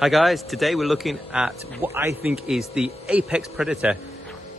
Hi guys, today we're looking at what I think is the apex predator,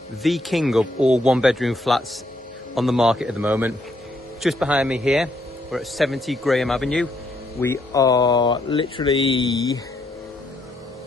the king of all one-bedroom flats on the market at the moment. Just behind me here, we're at 70 Graham Avenue. We are literally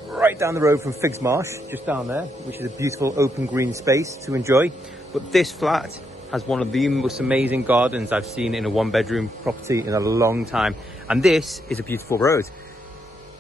right down the road from Figs Marsh, just down there, which is a beautiful open green space to enjoy. But this flat has one of the most amazing gardens I've seen in a one-bedroom property in a long time. And this is a beautiful road.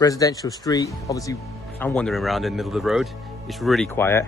Residential street, obviously I'm wandering around in the middle of the road. It's really quiet,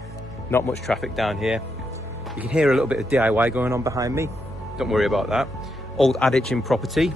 not much traffic down here. You can hear a little bit of DIY going on behind me. Don't worry about that. Old adage in property,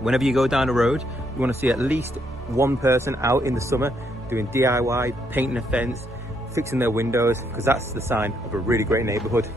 whenever you go down a road, you want to see at least one person out in the summer doing DIY, painting a fence, fixing their windows, because that's the sign of a really great neighborhood.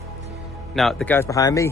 Now, the guys behind me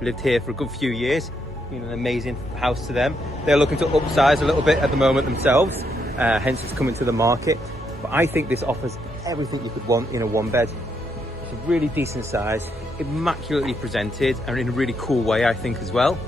lived here for a good few years. Been an amazing house to them. They're looking to upsize a little bit at the moment themselves, hence it's coming to the market. But I think this offers everything you could want in a one bed. It's a really decent size, immaculately presented, and in a really cool way, I think, as well.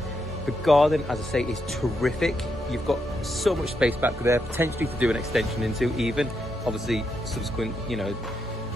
The garden, as I say, is terrific. You've got so much space back there, potentially to do an extension into even. Obviously, subsequent,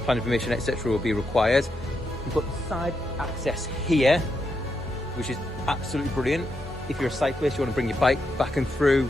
planning permission, etc. will be required. You've got the side access here, which is absolutely brilliant. If you're a cyclist, you want to bring your bike back and through,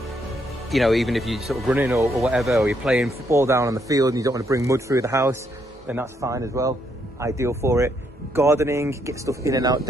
even if you're sort of running or whatever, or you're playing football down on the field and you don't want to bring mud through the house, then that's fine as well. Ideal for it. Gardening, get stuff in and out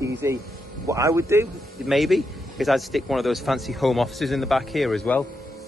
easy. What I would do, maybe, is I'd stick one of those fancy home offices in the back here as well.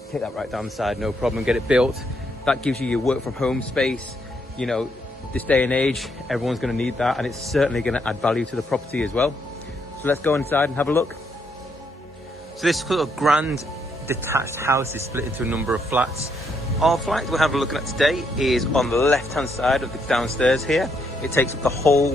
Take that right down the side, no problem, get it built. That gives you your work from home space. This day and age, everyone's going to need that, and it's certainly going to add value to the property as well. So let's go inside and have a look. So this sort of grand detached house is split into a number of flats. Our flat we're having a look at today is on the left hand side of the downstairs here. It takes up the whole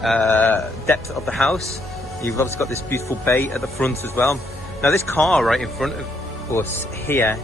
depth of the house. You've obviously got this beautiful bay at the front as well. Now this car right in front of us here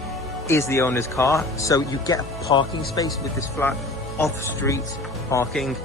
is the owner's car. So you get a parking space with this flat, off street parking,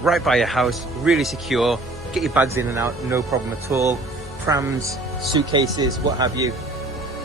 right by your house, really secure. Get your bags in and out, no problem at all. Prams, suitcases, what have you,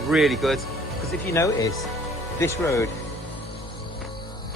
really good. Because if you notice, this road,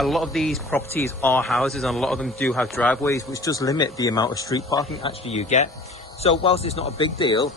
a lot of these properties are houses and a lot of them do have driveways, which does limit the amount of street parking actually you get. So whilst it's not a big deal,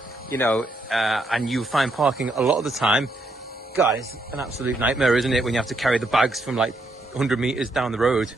and you find parking a lot of the time, guys, an absolute nightmare, isn't it, when you have to carry the bags from like 100 meters down the road.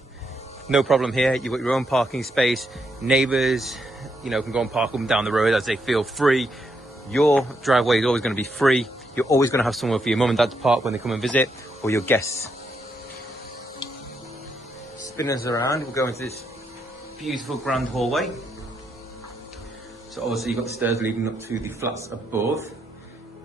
No problem here. You've got your own parking space. Neighbors, can go and park them down the road as they feel free. Your driveway is always going to be free. You're always going to have somewhere for your mum and dad to park when they come and visit, or your guests. Spinning us around, we'll go into this beautiful grand hallway. So obviously you've got the stairs leading up to the flats above,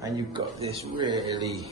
and you've got this really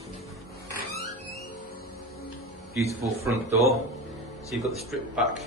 beautiful front door. So you've got the stripped back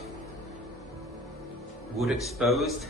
wood exposed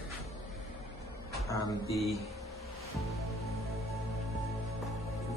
and the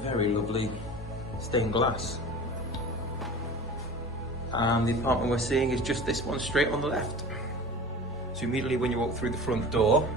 very lovely stained glass. And the apartment we're seeing is just this one straight on the left. So immediately when you walk through the front door,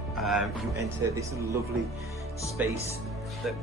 you enter this lovely space that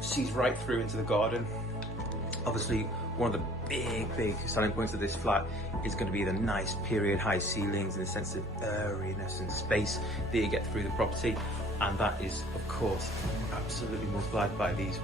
sees right through into the garden. Obviously, one of the big selling points of this flat is going to be the nice period high ceilings and the sense of airiness and space that you get through the property, and that is of course absolutely multiplied by these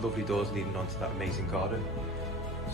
lovely doors leading onto that amazing garden.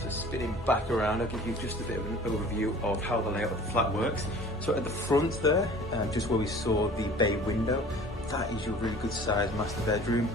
So spinning back around, I'll give you just a bit of an overview of how the layout of the flat works. So at the front there, just where we saw the bay window, that is your really good sized master bedroom.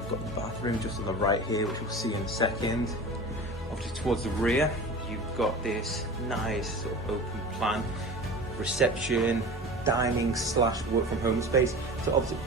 You've got the bathroom just on the right here, which we'll see in a second. Obviously towards the rear, you've got this nice sort of open plan reception, dining / work from home space. So obviously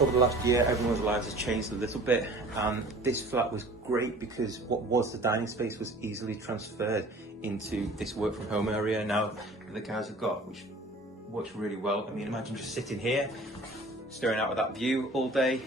over the last year, everyone's lives has changed a little bit, and this flat was great because what was the dining space was easily transferred into this work from home area now that the guys have got, which works really well. I mean, imagine just sitting here, staring out at that view all day.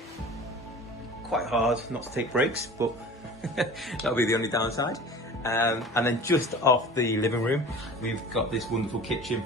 Quite hard not to take breaks, but that'll be the only downside. And then just off the living room, we've got this wonderful kitchen.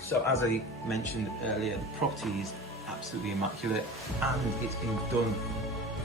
So as I mentioned earlier, the property is absolutely immaculate and it's been done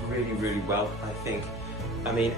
really well, I think. I mean,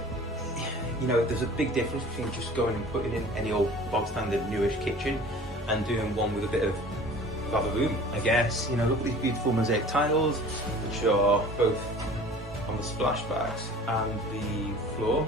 you know, there's a big difference between just going and putting in any old bog standard newish kitchen and doing one with a bit of other room, I guess. You know, look at these beautiful mosaic tiles, which are both on the splashbacks and the floor.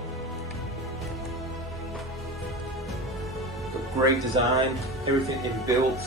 Got great design, everything inbuilt.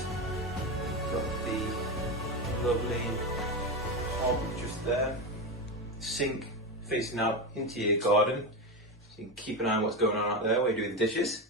Got the lovely hob just there. Sink facing out into your garden, so you can keep an eye on what's going on out there while you're doing the dishes.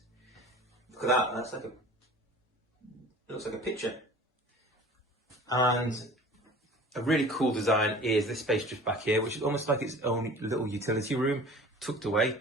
Look at that, that's like it looks like a picture. And a really cool design is this space just back here, which is almost like its own little utility room tucked away.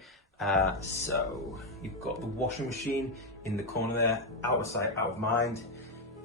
So you've got the washing machine in the corner there, out of sight, out of mind.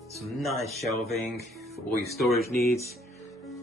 Some nice shelving for all your storage needs.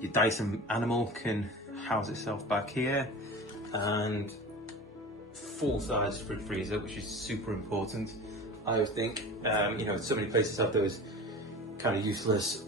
Your Dyson Animal can house itself back here, and full-size fridge freezer, which is super important. I always think, you know, so many places have those kind of useless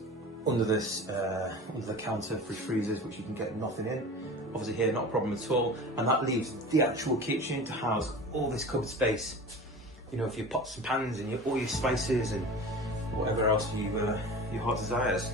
under the counter fridge freezers, which you can get nothing in. Obviously here, not a problem at all. And that leaves the actual kitchen to house all this cupboard space. You know, for your pots and pans and all your spices and whatever else your heart desires.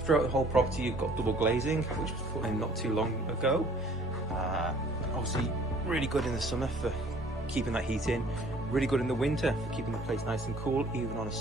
Throughout the whole property, you've got double glazing, which was put in not too long ago. Obviously, really good in the summer for keeping that heat in. Really good in the winter for keeping the place nice and cool, even on a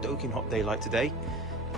stoking hot day like today.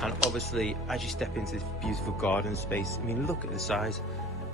And obviously, as you step into this beautiful garden space, I mean, look at the size.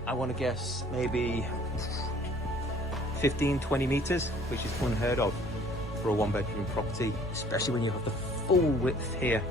I want to guess maybe 15, 20 meters, which is unheard of for a one-bedroom property, especially when you have the full width here.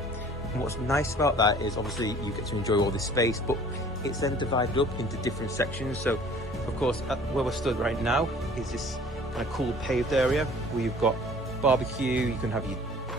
And what's nice about that is obviously you get to enjoy all this space, but it's then divided up into different sections. So of course, where we're stood right now is this kind of cool paved area where you've got barbecue, you can have your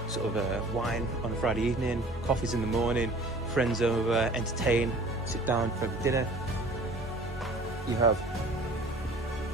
sort of wine on a Friday evening, coffees in the morning, friends over, entertain, sit down for dinner. You have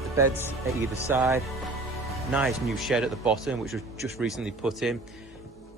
the beds at either side, nice new shed at the bottom, which was just recently put in.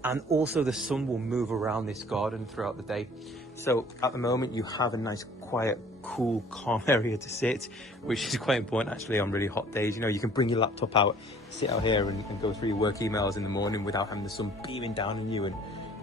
And also the sun will move around this garden throughout the day. So at the moment you have a nice, quiet, cool, calm area to sit, which is quite important actually on really hot days. You know, you can bring your laptop out, sit out here and go through your work emails in the morning without having the sun beaming down on you and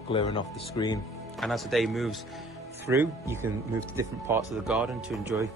glaring off the screen. And as the day moves through, you can move to different parts of the garden to enjoy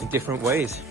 in different ways.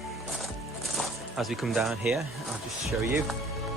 As we come down here, I'll just show you,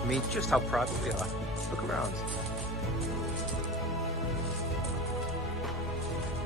I mean, just how private we are. Look around.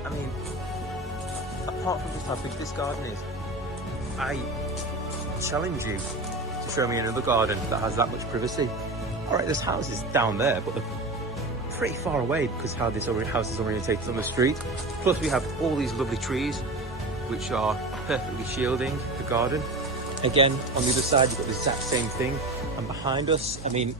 I mean, apart from just how big this garden is, I challenge you to show me another garden that has that much privacy. All right, there's houses down there, but they're pretty far away because how this house is orientated on the street. Plus we have all these lovely trees, which are perfectly shielding the garden. Again, on the other side, you've got the exact same thing. And behind us, I mean,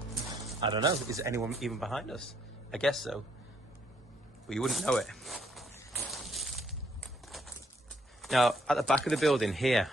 I don't know, is anyone even behind us? I guess so, but you wouldn't know it. Now, at the back of the building here,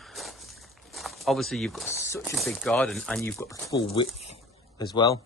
obviously you've got such a big garden and you've got the full width as well.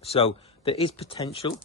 So there is potential,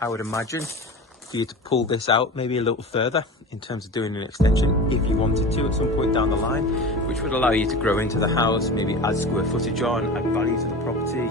I would imagine, for you to pull this out maybe a little further in terms of doing an extension if you wanted to at some point down the line, which would allow you to grow into the house, maybe add square footage on, add value to the property.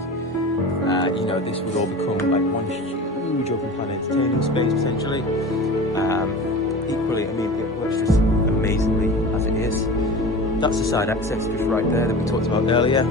You know, this would all become like one huge open plan entertaining space potentially. Equally, I mean, it works just amazingly as it is. That's the side access just right there that we talked about earlier.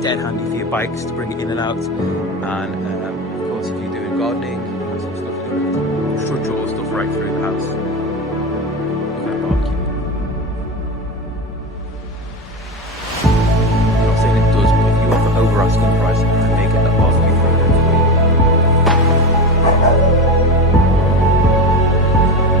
Dead handy for your bikes to bring it in and out. And of course, if you're doing gardening, and some stuff, you can trudge all the stuff right through the house. Look at that barbecue. I'm not saying it does, but if you offer over asking price, I may get that barbecue thrown in for you.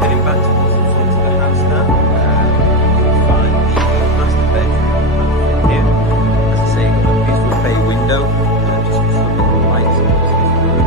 Heading back towards the front of the house now, you'll find the master bedroom here. As I say, you've got a beautiful bay window, just with some little lights in the room.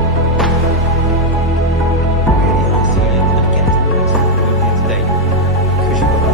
Really high ceiling, and again, it's nice and gloomy today because you've got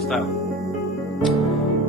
lifestyle.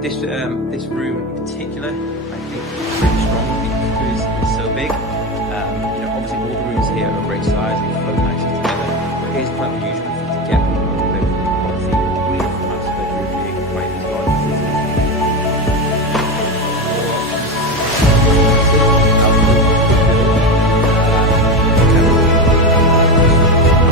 This room in particular, I think is really strong because it's so big. You know, obviously all the rooms here are great size and flow nicely together, but here's quite unusual